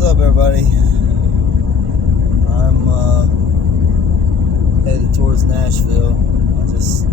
What's up, everybody? I'm headed towards Nashville. I just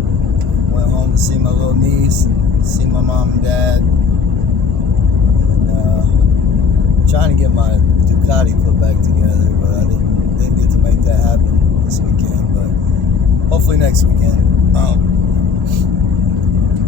went home to see my little niece and see my mom and dad. And trying to get my Ducati put back together, but I didn't get to make that happen this weekend. But hopefully next weekend.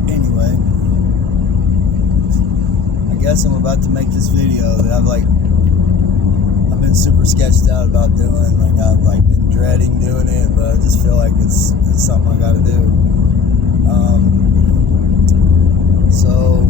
Anyway, I guess I'm about to make this video that I've been super sketched out about doing. I've been dreading doing it, but I just feel like it's something I gotta do. So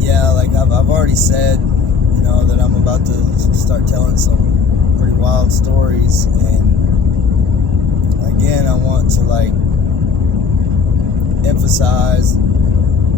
yeah, I've already said, that I'm about to start telling some pretty wild stories, and again, I want to emphasize,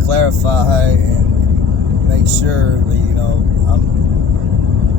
clarify, and make sure that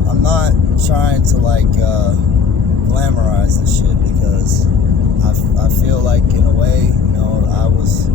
I'm not trying to glamorize this shit, because I feel like in a way, I was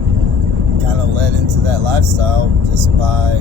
kind of led into that lifestyle just by,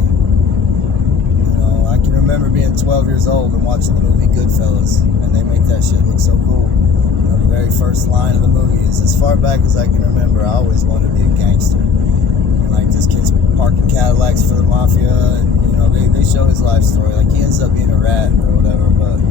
I can remember being 12 years old and watching the movie Goodfellas, and they make that shit look so cool. The very first line of the movie is, as far back as I can remember, I always wanted to be a gangster. And this kid's parking Cadillacs for the mafia, and they show his life story. He ends up being a rat or whatever, but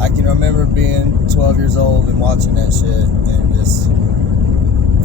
I can remember being 12 years old and watching that shit and just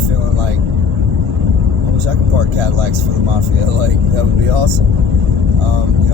feeling like, I wish I could park Cadillacs for the mafia. That would be awesome.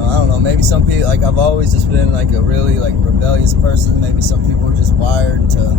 I don't know, maybe some people, I've always just been a really rebellious person. Maybe some people are just wired to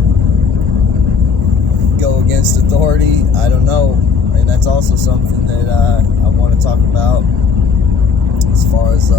go against authority. I don't know. And that's also something that I want to talk about as far as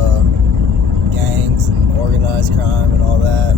gangs and organized crime and all that.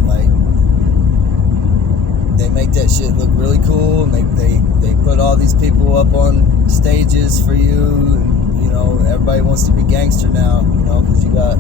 They make that shit look really cool, and they put all these people up on stages for you, and everybody wants to be gangster now, because you got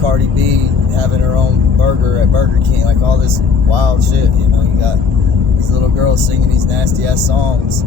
Cardi B having her own burger at Burger King, all this wild shit. You got these little girls singing these nasty ass songs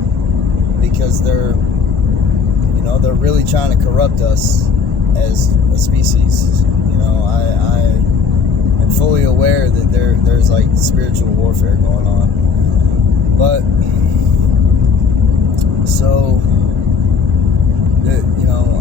because they're really trying to corrupt us as a species. I am fully aware that there's spiritual warfare going on, but so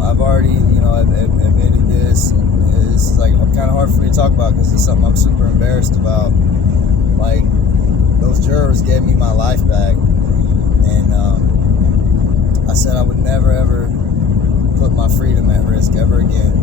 I've already I've admitted this, and it's kind of hard for me to talk about because it's something I'm super embarrassed about. Those jurors gave me my life back, and I said I would never ever put my freedom at risk ever again.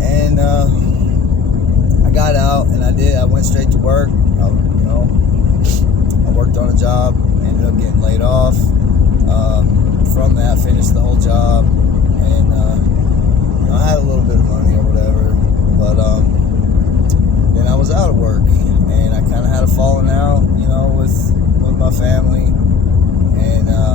And I got out, and I went straight to work. I worked on a job, ended up getting laid off. From that, finished the whole job, and I had a little bit of money or whatever, but then I was out of work, and I kind of had a falling out, with my family, and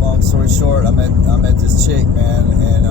long story short, I met this chick, man, and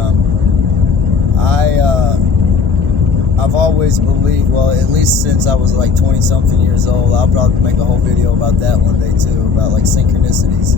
I've always believed, well, at least since I was 20-something years old. I'll probably make a whole video about that one day too, about synchronicities.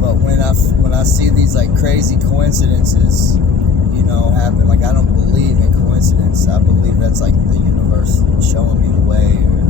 But when I see these crazy coincidences, happen, I don't believe in coincidence. I believe that's the universe showing me the way, or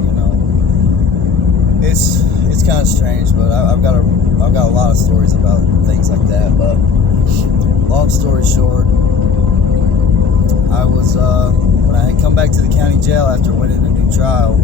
it's kind of strange. But I've got a lot of stories about things like that. But long story short, I was, when I had come back to the county jail after winning a new trial,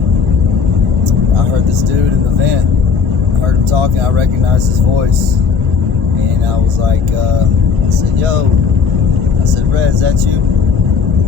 I heard this dude in the vent. I heard him talking. I recognized his voice. And I was I said, yo. I said, Red, is that you?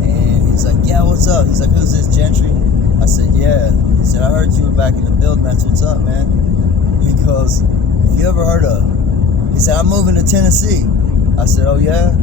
And he's like, yeah, what's up? He's like, who's this, Gentry? I said, yeah. He said, I heard you were back in the building. That's what's up, man. He goes, have you ever heard of? He said, I'm moving to Tennessee. I said, oh, yeah?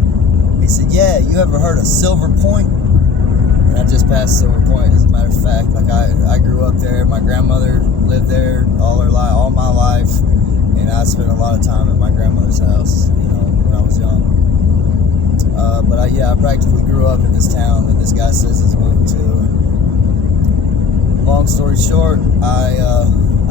He said, yeah, you ever heard of Silver Point? And I just passed Silver Point, as a matter of fact. I grew up there. My grandmother lived there all my life. And I spent a lot of time at my grandmother's house, when I was young. But I practically grew up in this town that this guy says he's moving to. Long story short, I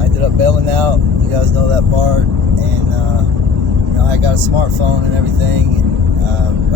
ended up bailing out. You guys know that part. And I got got a smartphone and everything, and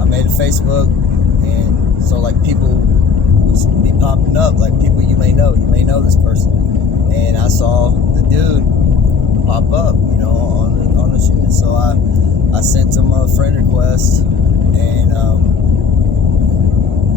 I made a Facebook, and so like people would be popping up, like people you may know this person, and I saw the dude pop up, on the shit. So I sent him a friend request, and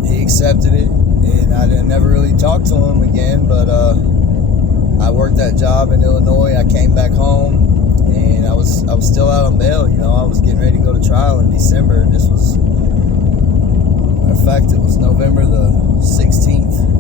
he accepted it, and I never really talked to him again. But I worked that job in Illinois. I came back home, and I was still out on bail. I was getting ready to go to trial in December, and this was, matter of fact, it was November the 16th.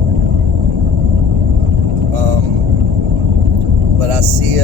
But I see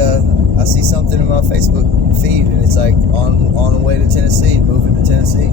something in my Facebook feed, and it's like on the way to Tennessee, moving to Tennessee.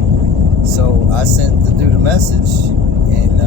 So I sent the dude a message, and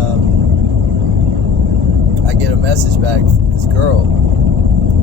I get a message back from this girl,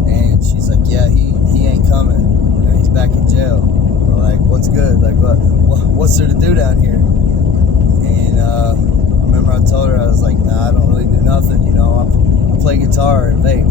and she's like, yeah, he ain't coming. He's back in jail. I'm like, what's good? Like, what's there to do down here? And I remember I told her, I was like, nah, I don't really do nothing. I play guitar and vape,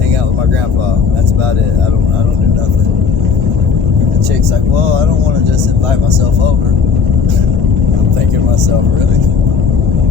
hang out with my grandpa. That's about it. I don't do nothing. And the chick's like, well, I don't want to just invite myself over. I'm thinking to myself, really?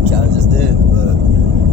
Kind of just did. But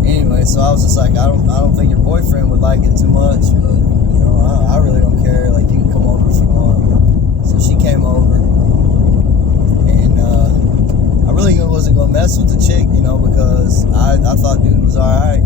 anyway, so I was just like, I don't think your boyfriend would like it too much, but I really don't care. Like, you can come over if you want. So she came over, and I really wasn't gonna mess with the chick, because I thought dude was all right,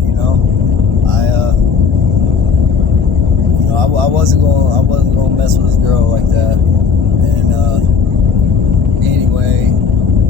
I wasn't gonna mess with this girl like that. And anyway,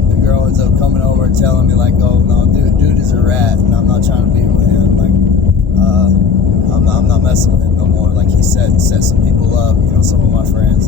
the girl ends up coming over and telling me like, oh no, dude is a rat, and I'm not trying to be with him. Like, I'm not messing with him no more. Like, he set some people up, some of my friends.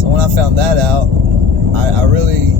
So when I found that out, I really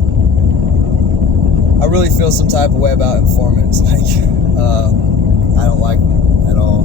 feel some type of way about informants. Like, I don't like them at all.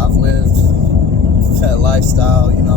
I've lived that lifestyle, and I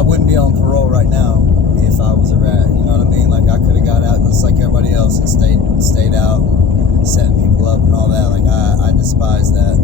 wouldn't be on parole right now if I was a rat. You know what I mean? Like, I could have got out just like everybody else and stayed out, and setting people up and all that. Like, I despise that.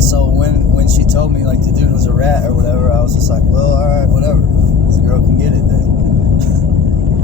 So when she told me like the dude was a rat or whatever, I was just like, well, all right, whatever. This girl can get it then.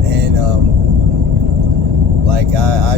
And like I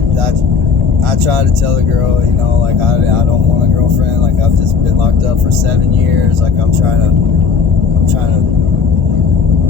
tried to tell the girl, like I don't want a girlfriend. Like, I've just been locked up for 7 years. Like, I'm trying to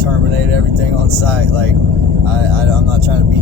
terminate everything on sight. Like, I'm not trying to be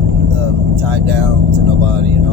tied down to nobody, And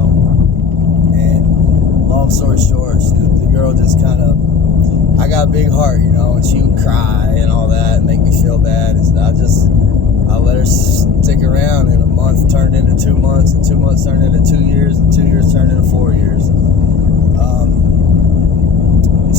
long story short, the girl just kind of, I got a big heart, and she would cry and all that and make me feel bad. And I let her stick around, and a month turned into 2 months, and 2 months turned into 2 years, and 2 years turned into 4 years.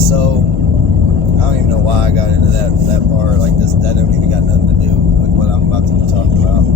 So I don't even know why I got into that part. Like, that don't even got nothing to do with what I'm about to be talking about.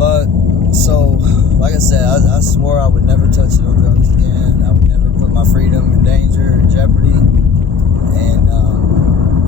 But so, like I said, I swore I would never touch no drugs again. I would never put my freedom in danger, in jeopardy. And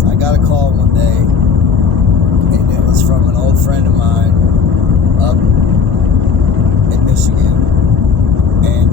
I got a call one day, and it was from an old friend of mine up in Michigan. And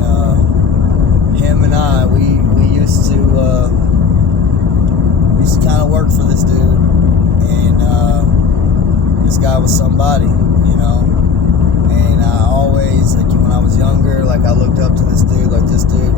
him and I, we used to kind of work for this dude, and this guy was somebody, And I always, like, when I was younger, like, I looked up to this dude, like, this dude,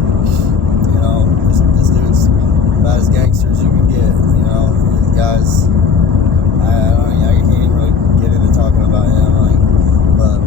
this dude's about as gangster as you can get, These guys, I can't even really get into talking about him, like, but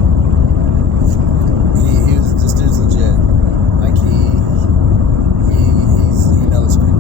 this dude's legit. Like, he knows me.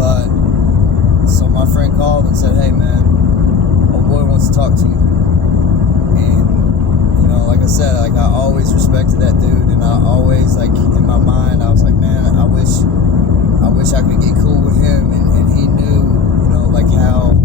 But so my friend called and said, hey man, old boy wants to talk to you. And like I said, like, I always respected that dude, and I always, like, in my mind, I was like, man, I wish I could get cool with him, and he knew, like, how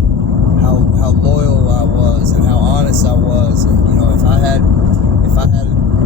loyal I was and how honest I was. And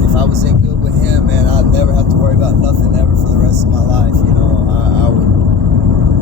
if I was in good with him, man, I'd never have to worry about nothing ever for the rest of my life.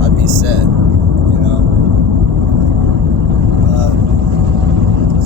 I'd be set.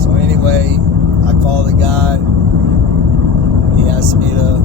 So anyway, I called the guy. He asked me to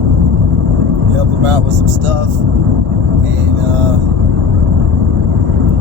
help them out with some stuff. And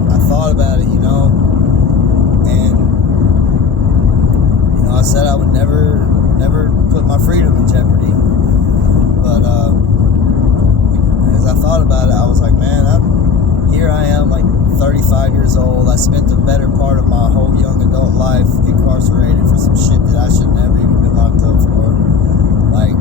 I thought about it, and I said I would never put my freedom in jeopardy. But as I thought about it, I was like, man, here I am, like 35 years old. I spent the better part of my whole young adult life incarcerated for some shit that I should never even been locked up for. Like,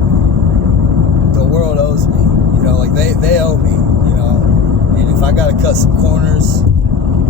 the world owes me, like they owe me, and if I gotta cut some corners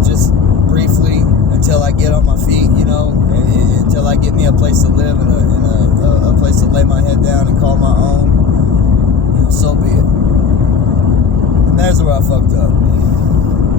just briefly until I get on my feet, until I get me a place to live and a place to lay my head down and call my own, so be it. And there's where I fucked up.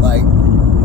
Like,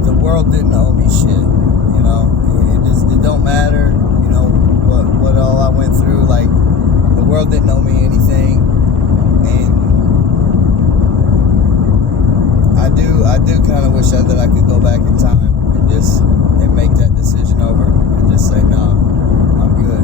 the world didn't owe me shit, it don't matter, what all I went through. Like, the world didn't owe me anything. And I do kind of wish that I could go back in time and make that decision over and just say, nah, I'm good.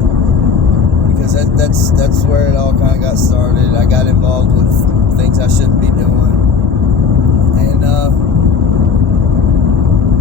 Because that's where it all kind of got started. I got involved with things I shouldn't be doing, and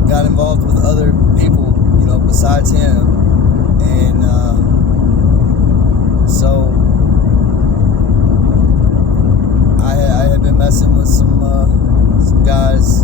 got involved with other people, besides him, and so I had been messing with some guys.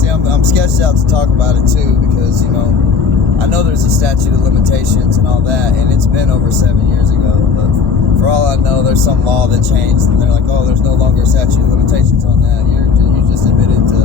See, I'm sketched out to talk about it too, because I know there's a statute of limitations and all that, and it's been over 7 years ago. But for all I know, there's some law that changed, and they're like, oh, there's no longer a statute of limitations on that. You just admitted to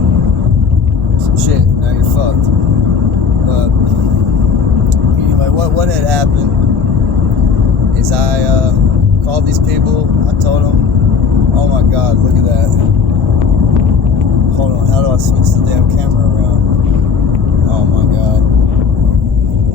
some shit. Now you're fucked. But anyway, what had happened is I called these people. I told them, oh my God, look at that. Hold on, how do I switch the damn camera around? Oh my God.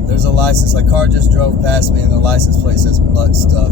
There's a license. A car just drove past me and the license plate says butt stuff.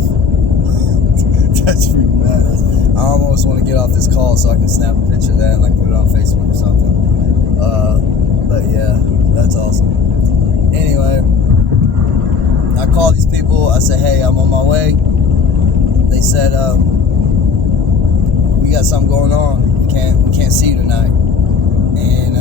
That's pretty badass. I almost want to get off this call so I can snap a picture of that and put it on Facebook or something. But yeah, that's awesome. Anyway, I called these people. I said, hey, I'm on my way. They said, we got something going on. We can't see you tonight. And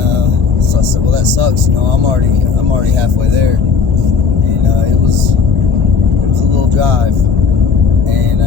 so I said, well, that sucks. I'm already halfway there. And it was a little drive. And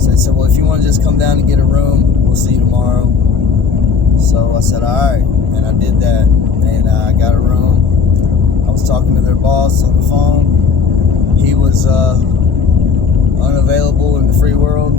so they said, well, if you want to just come down and get a room, we'll see you tomorrow. So I said, all right. And I did that. And I got a room. I was talking to their boss on the phone. He was unavailable in the free world.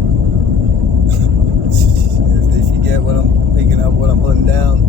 If you get what I'm picking up, what I'm putting down,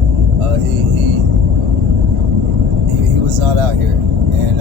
he was not out here, and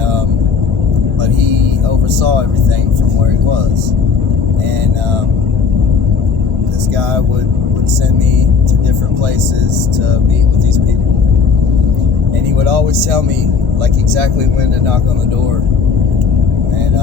but he oversaw everything from where he was, and this guy would send me to different places to meet with these people, and he would always tell me exactly when to knock on the door, and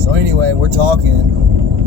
so anyway, we're talking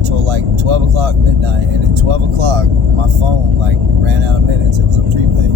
till 12 o'clock midnight, and at 12 o'clock my phone ran out of minutes. It was a prepaid,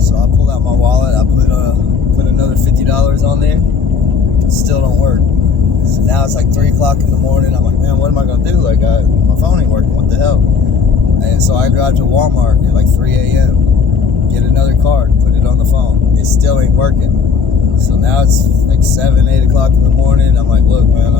so I pulled out my wallet. I put another $50 on there. It still don't work. So now it's 3 o'clock in the morning. I'm like, man, what am I gonna do? My phone ain't working. What the hell? And so I drive to Walmart at 3 a.m. get another card, put it on the phone. It still ain't working. So now it's 7, 8 o'clock in the morning. I'm like, look, man,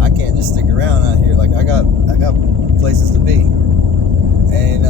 I can't just stick around out here. I got places to be. And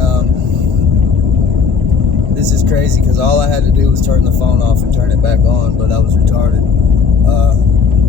this is crazy because all I had to do was turn the phone off and turn it back on, but I was retarded.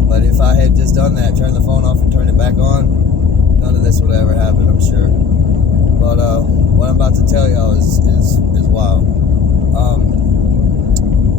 But if I had just done that, turned the phone off and turned it back on, none of this would ever happen, I'm sure. But what I'm about to tell y'all is wild.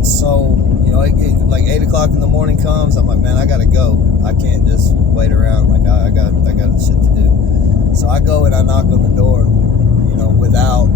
So, 8 o'clock in the morning comes, I'm like, man, I gotta go. I can't just wait around. I got shit to do. So I go and I knock on the door, without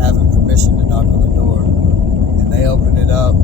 having permission to knock on the door. And they open it up,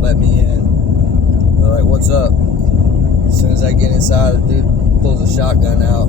let me in. They're like, what's up? As soon as I get inside, the dude pulls a shotgun out,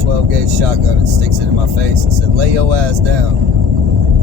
12 gauge shotgun, and sticks it in my face and said, lay your ass down.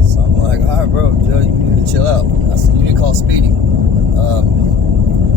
So I'm like, all right, bro, Joe, you need to chill out. I said, you need to call Speedy.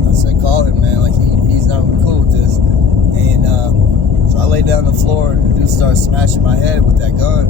I said, call him, man. He's not cool. floor, and the dude started smashing my head with that gun.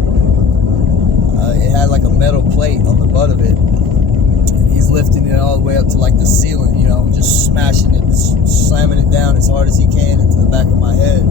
It had like a metal plate on the butt of it. And he's lifting it all the way up to like the ceiling, you know, just smashing it, slamming it down as hard as he can into the back of my head.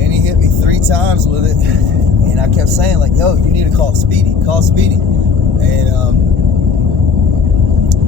And he hit me 3 times with it. And I kept saying like, yo, you need to call Speedy, call Speedy. And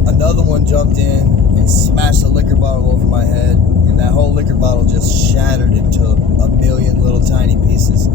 another one jumped in and smashed a liquor bottle over my head. And that whole liquor bottle just shattered into a million little tiny pieces.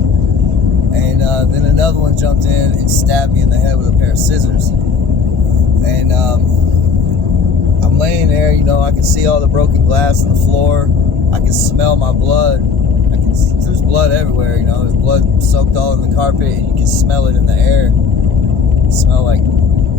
And then another one jumped in and stabbed me in the head with a pair of scissors. And I'm laying there, you know, I can see all the broken glass on the floor. I can smell my blood. There's blood everywhere, you know. There's blood soaked all in the carpet, and you can smell it in the air. You smell like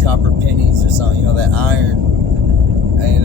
copper pennies or something, you know, that iron. And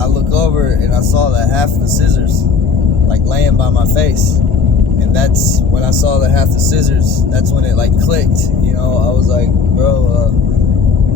I look over and I saw that half of the scissors like laying by my face. And that's when I saw that half the scissors, that's when it like clicked, you know. I was like, bro,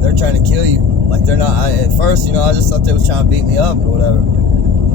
they're trying to kill you. Like they're not, at first, you know, I just thought they was trying to beat me up or whatever.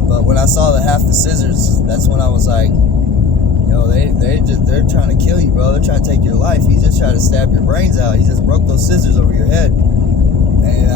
But when I saw the half the scissors, that's when I was like, you know, they're trying to kill you, bro. They're trying to take your life. He just tried to stab your brains out. He just broke those scissors over your head. And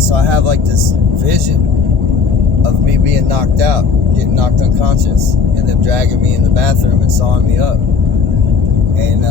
so I have like this vision of me being knocked out, getting knocked unconscious, and them dragging me in the bathroom and sawing me up. And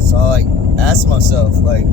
so I like asked myself, like,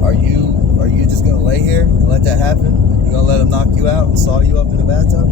are you just gonna lay here and let that happen? You gonna let them knock you out and saw you up in the bathtub?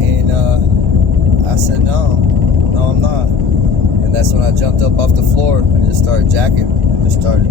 And I said, no, I'm not. And that's when I jumped up off the floor and just started jacking, just started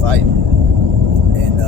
fighting. And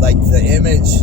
like the image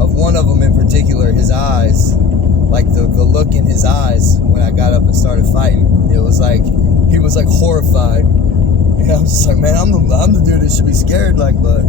of one of them in particular, his eyes, like the look in his eyes when I got up and started fighting, it was like he was like horrified. And I'm just like, man, I'm the dude that should be scared, like, but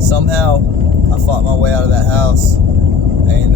somehow I fought my way out of that house and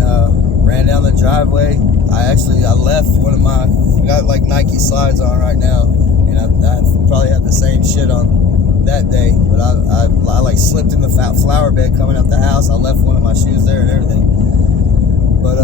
ran down the driveway. I left one of I got like Nike slides on right now, and I probably had the same shit on that day, but I like slipped in the flower bed coming up the house. I left one of my shoes there and everything. But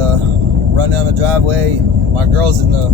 run down the driveway, my girl's in the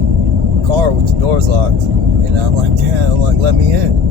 car with the doors locked, and I'm like, damn, like, let me in.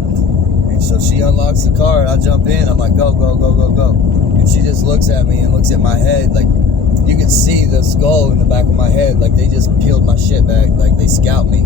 And so she unlocks the car, and I jump in. I'm like, go, go, go, go, go. And she just looks at me and looks at my head. Like, you can see the skull in the back of my head. Like, they just peeled my shit back. Like, they scalped me.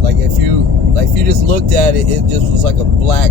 Like, if you just looked at it, it just was like a black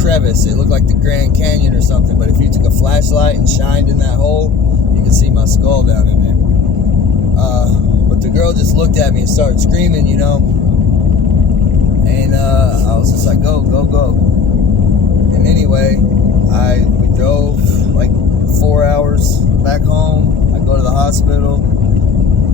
crevice. It looked like the Grand Canyon or something. But if you took a flashlight and shined in that hole, you could see my skull down in there. But the girl just looked at me and started screaming, you know. And I was just like, go, go, go. And anyway, we drove like 4 hours back home. I go to the hospital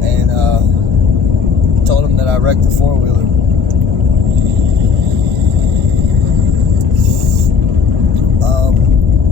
and told them that I wrecked the 4-wheeler.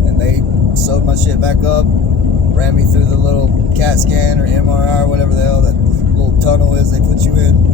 And they sewed my shit back up, ran me through the little CAT scan or MRI or whatever the hell that little tunnel is they put you in.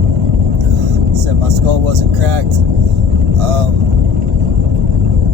Said my skull wasn't cracked.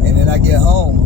And then I get home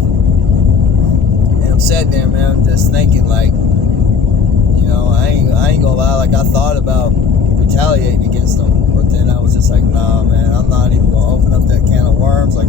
and I'm sitting there, man, just thinking like, you know, I ain't gonna lie, like I thought about retaliating against them, but then I was just like, nah, man, I'm not even gonna open up that can of worms. Like,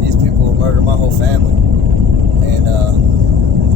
these people will murder my whole family. And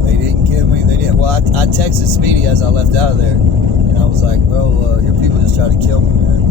they didn't kill me. They didn't. Well, I texted Speedy as I left out of there, and I was like, bro, your people just tried to kill me, man.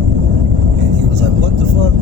And he was like, what the fuck?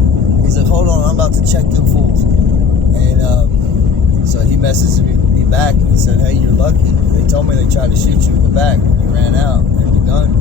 He's like, hold on, I'm about to check them fools. And so he messaged me back and he said, hey, you're lucky. They told me they tried to shoot you in the back and you ran out, and the gun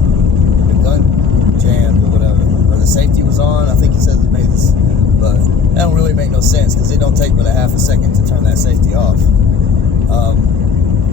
jammed or whatever, or the safety was on. I think he said they made this, but that don't really make no sense because it don't take but a half a second to turn that safety off.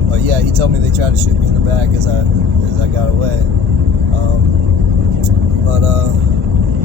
But yeah, he told me they tried to shoot me in the back as I got away.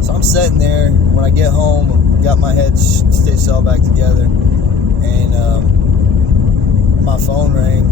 So I'm sitting there. When I get home, got my head stitched all back together, and my phone rang,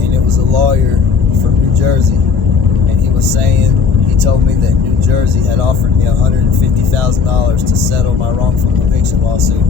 and it was a lawyer from New Jersey, and he was saying, he told me that New Jersey had offered me $150,000 to settle my wrongful conviction lawsuit.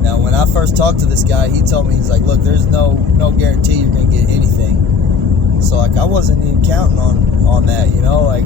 Now, when I first talked to this guy, he told me, he's like, look, there's no guarantee you're going to get anything. So like I wasn't even counting on that, you know. Like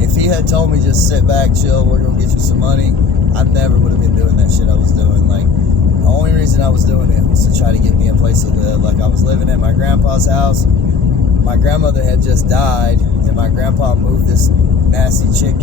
if he had told me just sit back, chill, we're gonna get you some money, I never would have been doing that shit I was doing. Like the only reason I was doing it was to try to get me a place to live. Like I was living at my grandpa's house. My grandmother had just died, and my grandpa moved this nasty chick,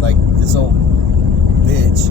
like this old bitch,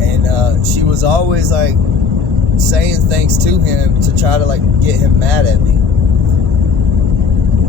and she was always like saying things to him to try to like get him mad at me.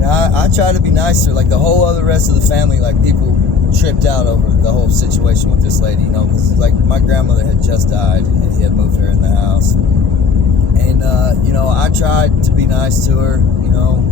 Now I tried to be nicer. Like the whole other rest of the family, like people tripped out over the whole situation with this lady, you know, because like my grandmother had just died and he had moved her in the house, and you know, I tried to be nice to her, you know.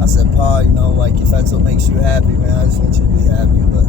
I said, Pa, you know, like if that's what makes you happy, man, I just want you to be happy. But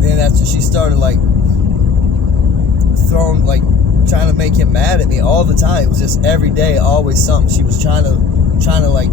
then after she started like throwing, like trying to make him mad at me all the time, it was just every day, always something. She was trying to like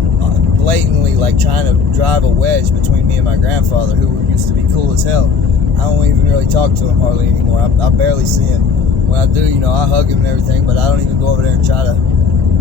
blatantly like trying to drive a wedge between me and my grandfather, who used to be cool as hell. I don't even really talk to him hardly anymore. I barely see him. When I do, you know, I hug him and everything, but I don't even go over there and try to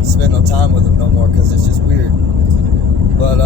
spend no time with him no more because it's just weird. But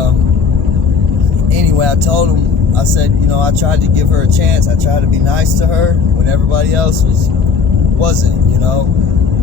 anyway, I told him, I said, you know, I tried to give her a chance. I tried to be nice to her when everybody else wasn't, you know.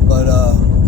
But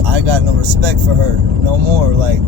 I got no respect for her no more, like,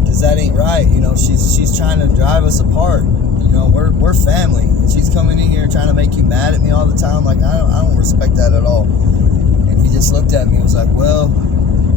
because that ain't right, you know. She's trying to drive us apart. You know, we're family, and she's coming in here trying to make you mad at me all the time. Like I don't respect that at all. And he just looked at me and was like, well,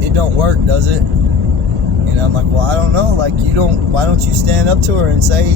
it don't work, does it? And I'm like, well, I don't know. Like, why don't you stand up to her and say,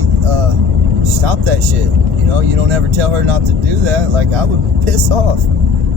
stop that shit? You know, you don't ever tell her not to do that. Like, I would piss off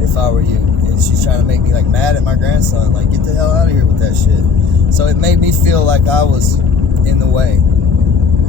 if I were you. And she's trying to make me, like, mad at my grandson. Like, get the hell out of here with that shit. So it made me feel like I was in the way.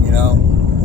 You know,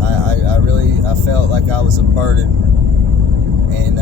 I felt like I was a burden. And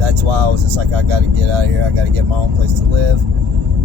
that's why I was just like, I got to get out of here. I got to get my own place to live.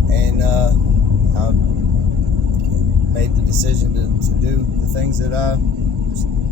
And I made the decision to do the things that I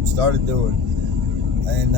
started doing. And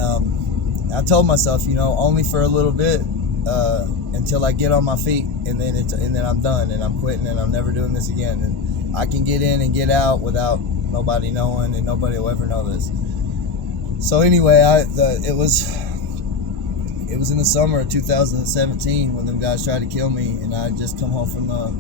I told myself, you know, only for a little bit, until I get on my feet, and then I'm done, and I'm quitting, and I'm never doing this again. And I can get in and get out without nobody knowing, and nobody will ever know this. So anyway, it was in the summer of 2017 when them guys tried to kill me, and I had just come home from the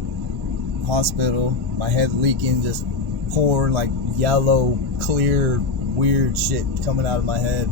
hospital, my head leaking, just pouring like yellow, clear, weird shit coming out of my head.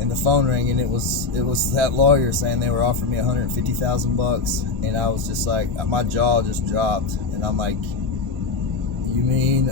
And the phone rang, and it was that lawyer saying they were offering me $150,000, and I was just like, my jaw just dropped, and I'm like, you mean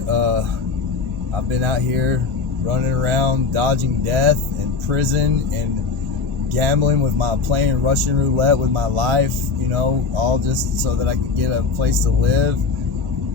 I've been out here running around dodging death and prison and gambling with playing Russian roulette with my life, you know, all just so that I could get a place to live,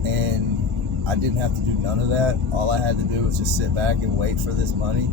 and I didn't have to do none of that. All I had to do was just sit back and wait for this money.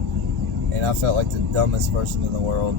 And I felt like the dumbest person in the world.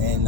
And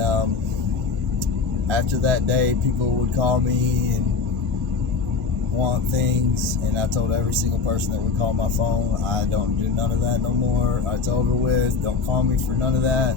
after that day, people would call me and want things, and I told every single person that would call my phone, I don't do none of that no more. It's over with. Don't call me for none of that.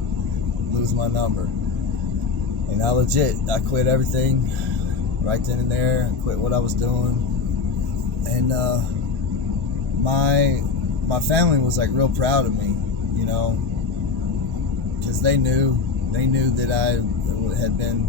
Lose my number. And I quit everything right then and there. I quit what I was doing. And my family was like real proud of me, you know, because they knew that I had been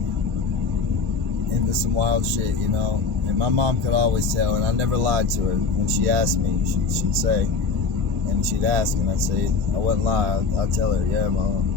into some wild shit, you know. And my mom could always tell, and I never lied to her. When she asked me, she'd say, and she'd ask, and I'd say, I wouldn't lie. I'd tell her, yeah, Mom.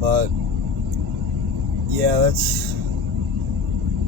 But yeah,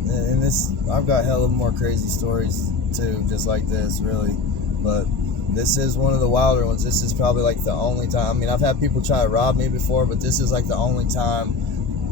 and this, I've got hella more crazy stories too, just like this, really. But this is one of the wilder ones. This is probably like the only time. I mean, I've had people try to rob me before, but this is like the only time,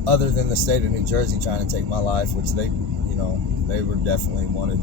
other than the state of New Jersey trying to take my life, which they were definitely wanted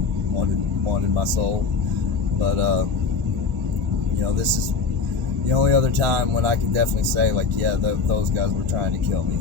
my soul. But you know, this is the only other time when I can definitely say, like, yeah, those guys were trying to kill me.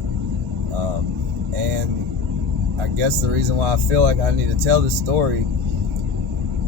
And I guess the reason why I feel like I need to tell this story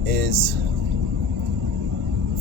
is,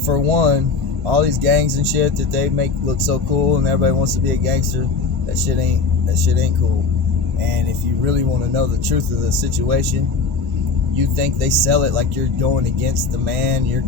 for one, all these gangs and shit that they make look so cool and everybody wants to be a gangster, that shit ain't cool. And if you really want to know the truth of the situation, you think they sell it like you're going against the man, you're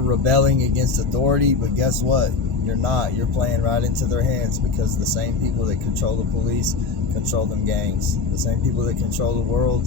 rebelling against authority, but guess what? You're not. You're playing right into their hands, because the same people that control the police control them gangs. The same people that control the world,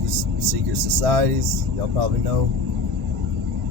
these secret societies, y'all probably know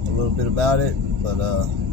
a little bit about it, but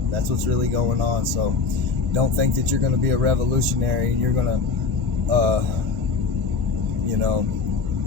that's what's really going on. So don't think that you're going to be a revolutionary and you're going to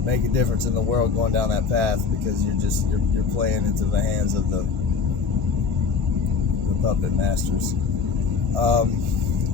make a difference in the world going down that path, because you're playing into the hands of the puppet masters.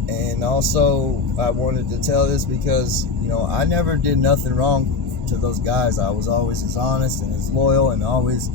And also I wanted to tell this because I never did nothing wrong to those guys. I was always as honest and as loyal, and always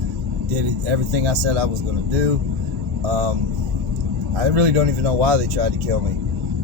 did everything I said I was going to do. I really don't even know why they tried to kill me,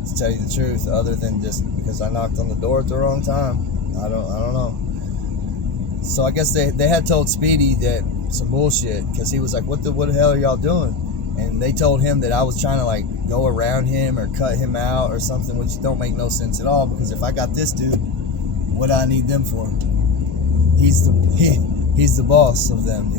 to tell you the truth, other than just because I knocked on the door at the wrong time. I don't know. So I guess they had told Speedy that some bullshit, because he was like, what the hell are y'all doing? And they told him that I was trying to like go around him or cut him out or something, which don't make no sense at all, because if I got this dude, what do I need them for? He's the boss of them,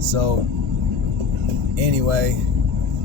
So anyway,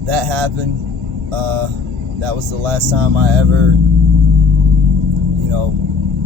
that happened. That was the last time I ever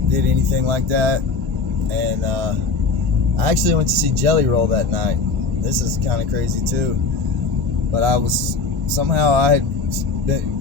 did anything like that. And I actually went to see Jelly Roll that night. This is kind of crazy too, but I had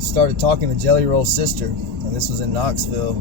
started talking to Jelly Roll's sister, and this was in Knoxville,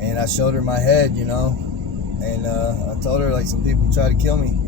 and I showed her my head, and I told her like some people tried to kill me,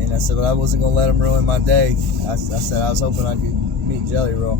and I said, but I wasn't gonna let them ruin my day. I said I was hoping I could meet Jelly Roll,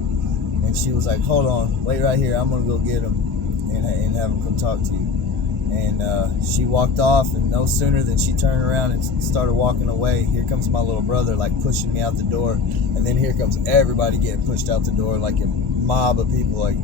and she was like, hold on, wait right here, I'm gonna go get him and have him come talk to you. And she walked off, and no sooner than she turned around and started walking away, here comes my little brother, like pushing me out the door. And then here comes everybody getting pushed out the door, like a mob of people. Like,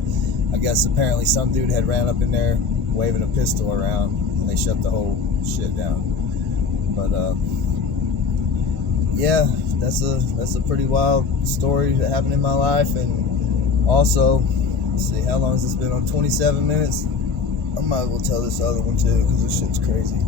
I guess apparently some dude had ran up in there waving a pistol around, and they shut the whole shit down. But yeah, that's a pretty wild story that happened in my life. And also, let's see, how long has this been on? 27 minutes. I might as well tell this other one too, because this shit's crazy.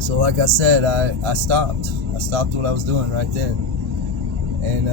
So like I said, I stopped what I was doing right then. And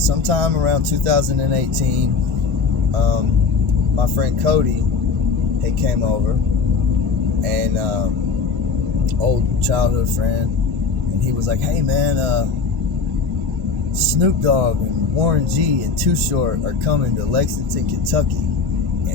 sometime around 2018, my friend Cody had came over, and old childhood friend, and he was like, hey man, Snoop Dogg and Warren G and Too Short are coming to Lexington, Kentucky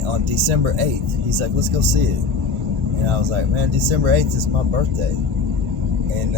on December 8th. He's like, let's go see it. And I was like, man, December 8th is my birthday. And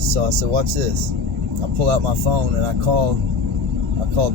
so I said, watch this. I pull out my phone and I called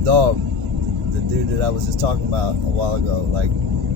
Dog, the dude that I was just talking about a while ago. Like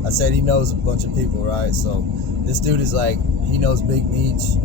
I said, he knows a bunch of people, right? So this dude is like, he knows Big Meech.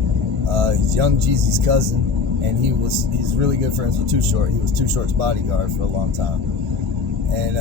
He's Young Jeezy's cousin. And he's really good friends with Too Short. He was Too Short's bodyguard for a long time. And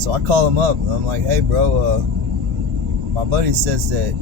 so I call him up, and I'm like, hey bro, my buddy says that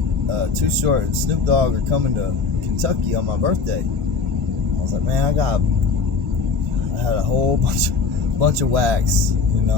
Too Short and Snoop Dogg are coming to Kentucky on my birthday. I was like, man, I had a whole bunch of wax, and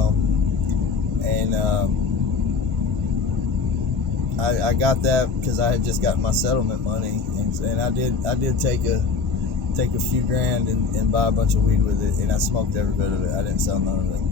I got that because I had just gotten my settlement money, and I did take a few grand and buy a bunch of weed with it, and I smoked every bit of it. I didn't sell none of it.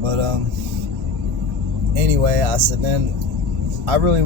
But anyway, I said, man, I want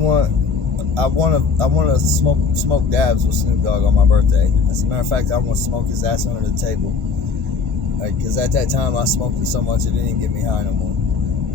to smoke dabs with Snoop Dogg on my birthday. As a matter of fact, I want to smoke his ass under the table, because at that time I smoked it so much it didn't even get me high no more.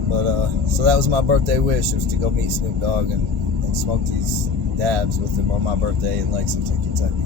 But so that was my birthday wish, was to go meet Snoop Dogg and smoke these dabs with him on my birthday in Lexington, Kentucky.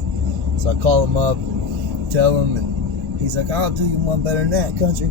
So I call him up and tell him, and he's like, I'll do you one better than that, country.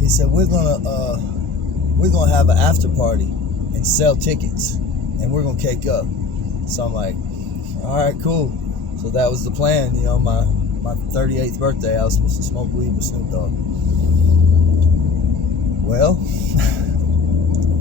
He said, we're gonna have an after party and sell tickets, and we're gonna cake up. So I'm like, all right, cool. So that was the plan. My 38th birthday, I was supposed to smoke weed with Snoop Dogg. Well,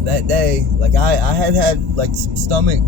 that day, like I had like some stomach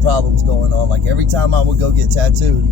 problems going on. Like every time I would go get tattooed,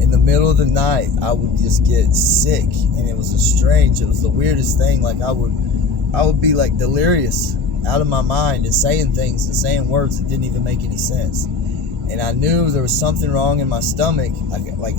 in the middle of the night, I would just get sick, and it was the weirdest thing. Like I would be like delirious out of my mind and saying things and saying words that didn't even make any sense. And I knew there was something wrong in my stomach.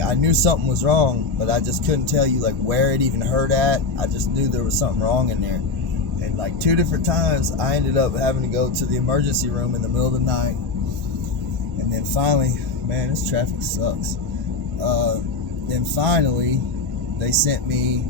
I knew something was wrong, but I just couldn't tell you like where it even hurt at. I just knew there was something wrong in there. And like 2 different times, I ended up having to go to the emergency room in the middle of the night. And then finally, man, this traffic sucks. Then finally, they sent me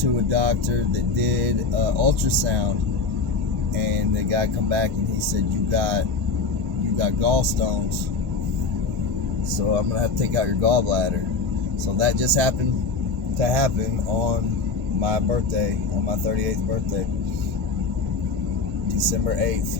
to a doctor that did ultrasound, and the guy come back and he said, you got gallstones, so I'm gonna have to take out your gallbladder. So that just happened to happen on my birthday, on my 38th birthday, December 8th,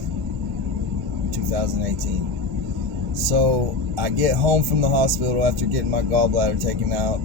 2018. So I get home from the hospital after getting my gallbladder taken out,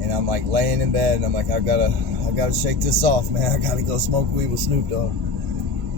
and I'm like laying in bed, and I'm like, I gotta shake this off, man. I gotta go smoke weed with Snoop Dogg.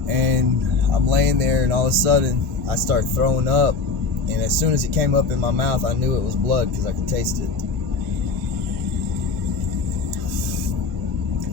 And I'm laying there, and all of a sudden I start throwing up, and as soon as it came up in my mouth, I knew it was blood because I could taste it.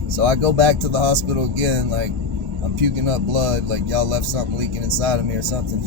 So I go back to the hospital again, like I'm puking up blood, like y'all left something leaking inside of me or something.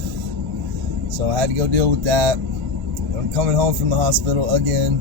So I had to go deal with that. I'm coming home from the hospital again,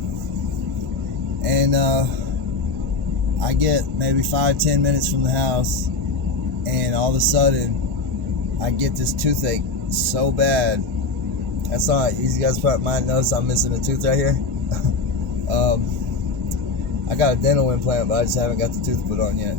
and I get maybe 5-10 minutes from the house, and all of a sudden I get this toothache so bad. That's all right. You guys probably might notice I'm missing a tooth right here. I got a dental implant, but I just haven't got the tooth put on yet.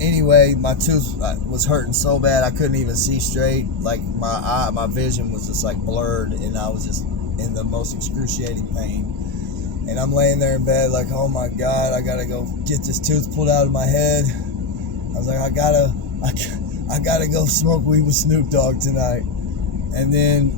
Anyway, my tooth was hurting so bad I couldn't even see straight. Like my vision was just like blurred, and I was just in the most excruciating pain. And I'm laying there in bed like, oh my God, I gotta go get this tooth pulled out of my head. I was like, I gotta go smoke weed with Snoop Dogg tonight. And then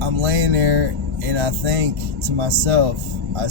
I'm laying there, and I think to myself, I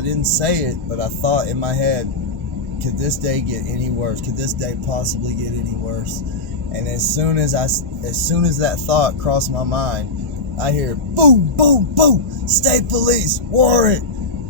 didn't say it, but I thought in my head, could this day get any worse? Could this day possibly get any worse? And as soon as that thought crossed my mind, I hear boom, boom, boom, state police, warrant,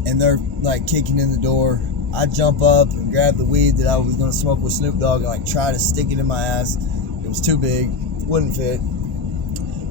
and they're like kicking in the door. I jump up and grab the weed that I was gonna smoke with Snoop Dogg and like try to stick it in my ass. It was too big, wouldn't fit.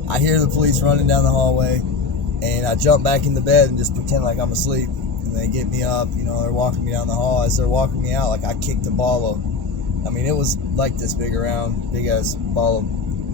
I hear the police running down the hallway, and I jump back in the bed and just pretend like I'm asleep. And they get me up, you know, they're walking me down the hall. As they're walking me out, like I kicked a ball of, I mean, it was like this big ass ball of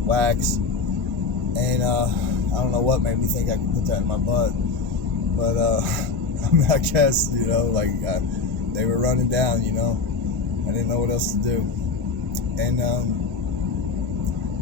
wax. And I don't know what made me think I could put that in my butt. But I mean, I guess, you know, like they were running down, you know. I didn't know what else to do. And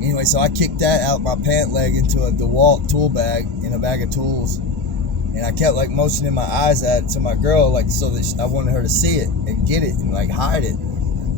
anyway, so I kicked that out my pant leg into a DeWalt tool bag in a bag of tools. And I kept like motioning my eyes to my girl, like so that I wanted her to see it and get it and like hide it.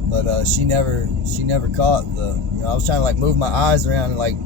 But she never caught the, you know, I was trying to like move my eyes around and like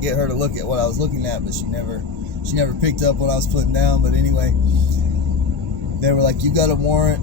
get her to look at what I was looking at, but she never picked up what I was putting down. But anyway, they were like, you got a warrant?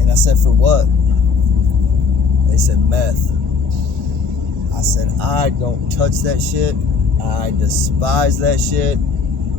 And I said, for what? They said meth. I said, I don't touch that shit. I despise that shit.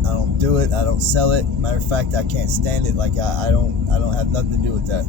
I don't do it. I don't sell it. Matter of fact, I can't stand it. Like I don't have nothing to do with that.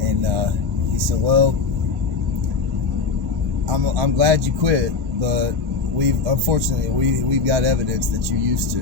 And he said, well, I'm glad you quit, but we've got evidence that you used to.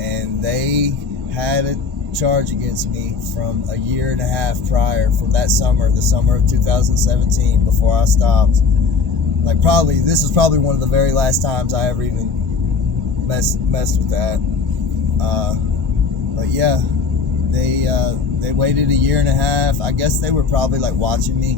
And they had a charge against me from a year and a half prior, from that summer, the summer of 2017, before I stopped. Like this is probably one of the very last times I ever even messed with that. But yeah, they waited a year and a half. I guess they were probably like watching me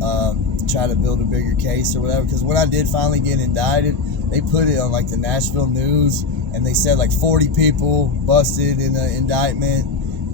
to try to build a bigger case or whatever. Because when I did finally get indicted, they put it on like the Nashville News, and they said like 40 people busted in the indictment,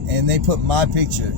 and they put my picture.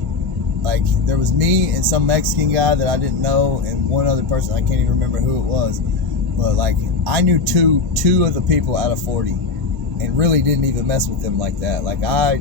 Like there was me and some Mexican guy that I didn't know, and one other person, I can't even remember who it was. But like I knew two of the people out of 40, and really didn't even mess with them like that. Like I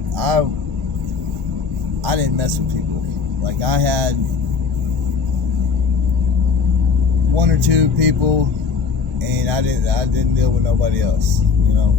didn't mess with people. Like I had one or two people, and I didn't deal with nobody else, you know.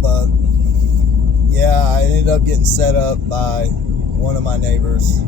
But yeah, I ended up getting set up by one of my neighbors,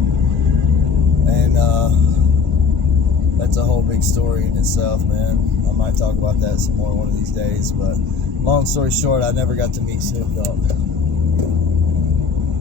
big story in itself, man. I might talk about that some more one of these days, but long story short, I never got to meet Snoop Dogg.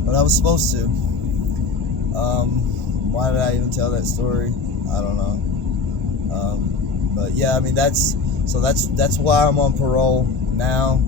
But I was supposed to. Why did I even tell that story? I don't know. But yeah, I mean, that's why I'm on parole now.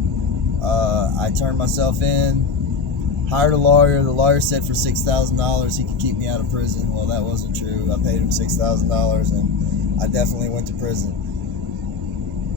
I turned myself in, hired a lawyer. The lawyer said for $6,000 he could keep me out of prison. Well, that wasn't true. I paid him $6,000 and I definitely went to prison.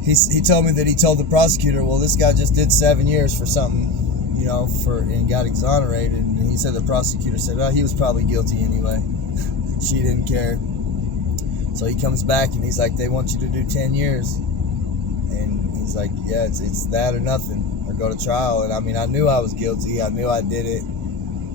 He told me that he told the prosecutor, well, this guy just did 7 years for something, you know, and got exonerated. And he said the prosecutor said, oh, he was probably guilty anyway. She didn't care. So he comes back and he's like, they want you to do 10 years. And he's like, yeah, it's that or nothing, or go to trial. And I mean, I knew I was guilty. I knew I did it.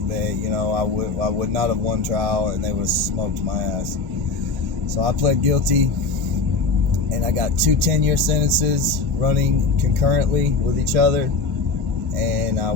They, you know, I would not have won trial, and they would have smoked my ass. So I pled guilty, and I got 2 10-year sentences running concurrently with each other. And I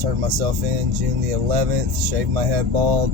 turned myself in June the 11th, shaved my head bald,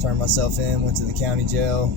turned myself in, went to the county jail.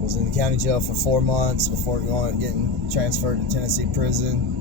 Was in the county jail for 4 months before getting transferred to Tennessee prison.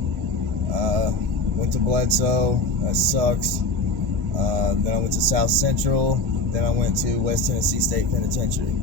Went to Bledsoe. That sucks. Then I went to South Central. Then I went to West Tennessee State Penitentiary.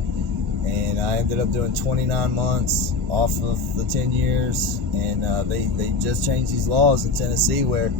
And I ended up doing 29 months off of the 10 years. And they just changed these laws in Tennessee where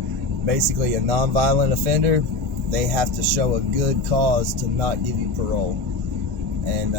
basically a nonviolent offender, they have to show a good cause to not give you parole. And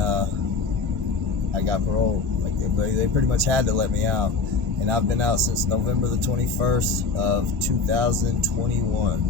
I got parole. Like they pretty much had to let me out. And I've been out since November the 21st of 2021.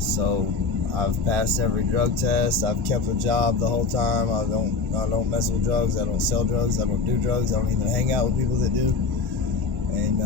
So I've passed every drug test. I've kept a job the whole time. I don't mess with drugs. I don't sell drugs. I don't do drugs. I don't even hang out with people that do. And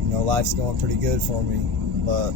you know, life's going pretty good for me. But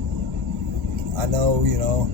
I know, you know,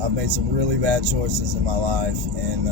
I've made some really bad choices in my life, and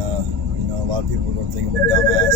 you know, a lot of people are going to think I'm a dumbass,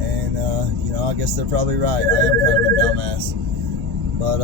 and you know, I guess they're probably right. I am kind of a dumbass, but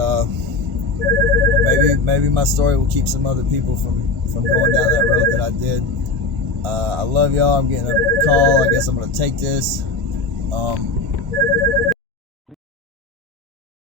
maybe my story will keep some other people from going down that road that I did. I love y'all. I'm getting a call. I guess I'm going to take this.